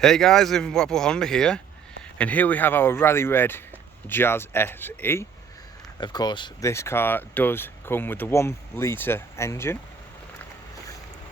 Hey guys, I'm Blackpool Honda here, and here we have our Rally Red Jazz SE. Of course, this car does come with the 1 litre engine.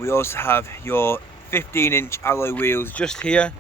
We also have your 15-inch alloy wheels just here.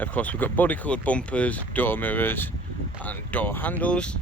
Of course, we've got body coloured bumpers, door mirrors and door handles.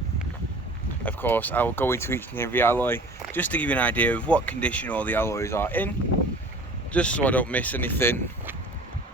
Of course, I will go into each and every alloy just to give you an idea of what condition all the alloys are in, just so I don't miss anything.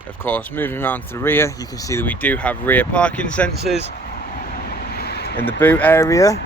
Of course, moving around to the rear, you can see that we do have rear parking sensors. In the boot area,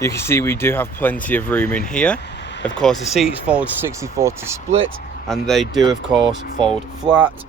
you can see we do have plenty of room in here. Of course, the seats fold 60-40 split, and they do of course fold flat.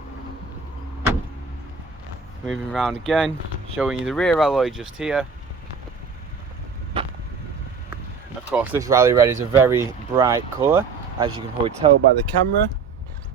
Moving around again, showing you the rear alloy just here. Of course, this Rally Red is a very bright colour, as you can probably tell by the camera.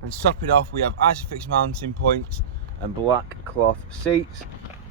And to top it off, we have Isofix mounting points and black cloth seats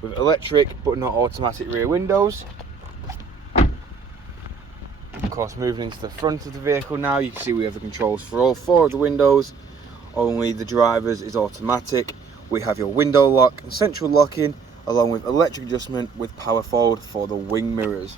with electric but not automatic rear windows. Of course, moving into the front of the vehicle now, you can see we have the controls for all 4 of the windows. Only the driver's is automatic. We have your window lock and central locking, along with electric adjustment with power fold for the wing mirrors.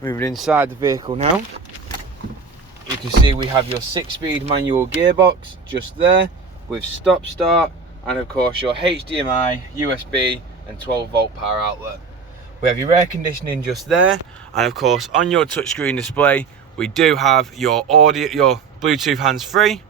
Moving inside the vehicle now, you can see we have your 6-speed manual gearbox just there with stop start, and of course your HDMI, USB and 12-volt power outlet. We have your air conditioning just there, and of course on your touchscreen display we do have your audio, your Bluetooth hands-free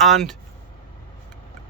and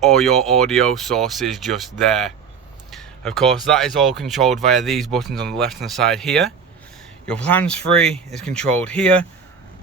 all your audio sources just there. Of course, that is all controlled via these buttons on the left hand side here. Your hands-free is controlled here,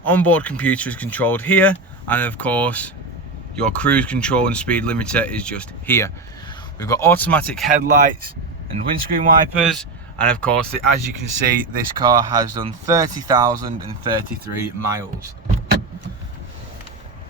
onboard computer is controlled here, and of course your cruise control and speed limiter is just here. We've got automatic headlights and windscreen wipers, and of course, as you can see, this car has done 30,033 miles.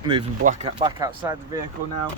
Moving back outside the vehicle now,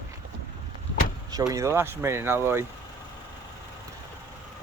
showing you the last remaining alloy.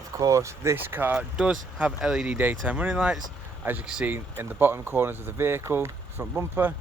Of course, this car does have LED daytime running lights, as you can see in the bottom corners of the vehicle, front bumper.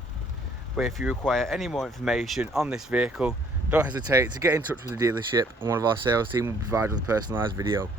But if you require any more information on this vehicle, don't hesitate to get in touch with the dealership, and one of our sales team will provide with a personalised video.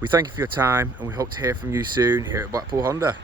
We thank you for your time, and we hope to hear from you soon here at Blackpool Honda.